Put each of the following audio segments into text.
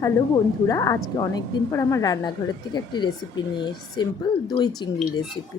Hello বন্ধুরা, আজকে অনেক দিন পর আমার রান্নাঘরের থেকে একটি রেসিপি নিয়ে সিম্পল দই চিংড়ি রেসিপি।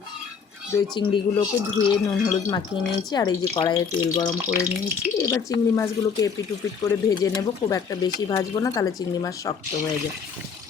দই চিংড়িগুলোকে ধুয়ে নুন হলুদ মাখিয়ে নিয়েছি, আর এই যে কড়াইয়ে তেল গরম করে নিয়েছি। এবার চিংড়ি মাছগুলোকে এপিট উপিট করে ভেজে নেব, খুব একটা বেশি ভাজবো না, তাহলে চিংড়ি মাছ শক্ত হয়ে যায়।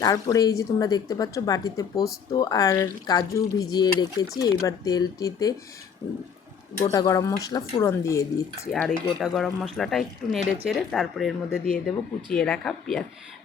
তারপরে এই যে তোমরা দেখতে পাচ্ছ বাটিতে পোস্ত আর কাজু ভিজিয়ে রেখেছি। এবার তেলটিতে গোটা গরম মশলা ফোড়ন দিয়ে দিচ্ছি, আর এই গোটা গরম মশলাটা একটু নেড়ে চেড়ে তারপরে এর মধ্যে দিয়ে দেবো কুচিয়ে রাখা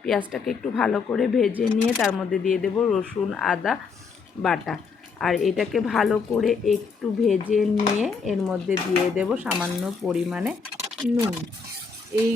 পেঁয়াজটাকে একটু ভালো করে ভেজে নিয়ে তার মধ্যে দিয়ে দেবো রসুন আদা বাটা। আর এটাকে ভালো করে একটু ভেজে নিয়ে এর মধ্যে দিয়ে দেবো সামান্য পরিমাণে নুন। এই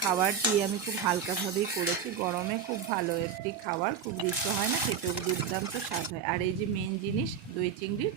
খাবারটি আমি খুব হালকাভাবেই করেছি, গরমে খুব ভালো একটি খাবার, খুব রিচও হয় না, খেতেও দুর্দান্ত স্বাদ হয়। আর এই যে মেন জিনিস দই চিংড়ির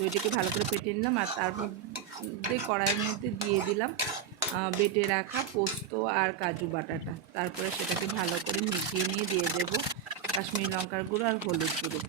দইটাকে ভালো করে ফেটে নিলাম, আর তার মধ্যে কড়াইয়ের মধ্যে দিয়ে দিলাম বেটে রাখা পোস্ত আর কাজু বাটাটা। তারপরে সেটাকে ভালো করে মিশিয়ে নিয়ে দিয়ে দেবো কাশ্মীরি লঙ্কার গুঁড়ো আর হলুদ গুঁড়ো।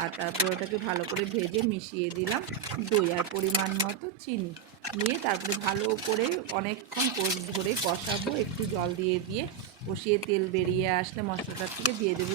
আর তারপরে ওটাকে ভালো করে ভেজে মিশিয়ে দিলাম দই আর পরিমাণ মতো চিনি নিয়ে, তারপরে ভালো করে অনেকক্ষণ ধরে কষাবো। একটু জল দিয়ে দিয়ে কষিয়ে তেল বেরিয়ে আসলে মশলাটার থেকে দিয়ে দেবো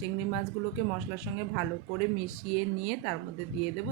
চিংড়ি মাছগুলোকে মশলার সঙ্গে ভালো করে মিশিয়ে নিয়ে তার মধ্যে দিয়ে দেবো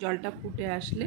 জলটা ফুটে আসলে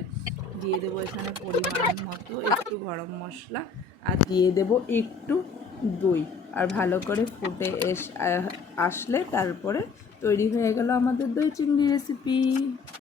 দিয়ে দেবো এখানে পরিমাণ মতো একটু গরম মশলা, আর দিয়ে দেবো একটু দই। আর ভালো করে ফুটে আসলে তারপরে তৈরি হয়ে গেল আমাদের দই চিংড়ি রেসিপি।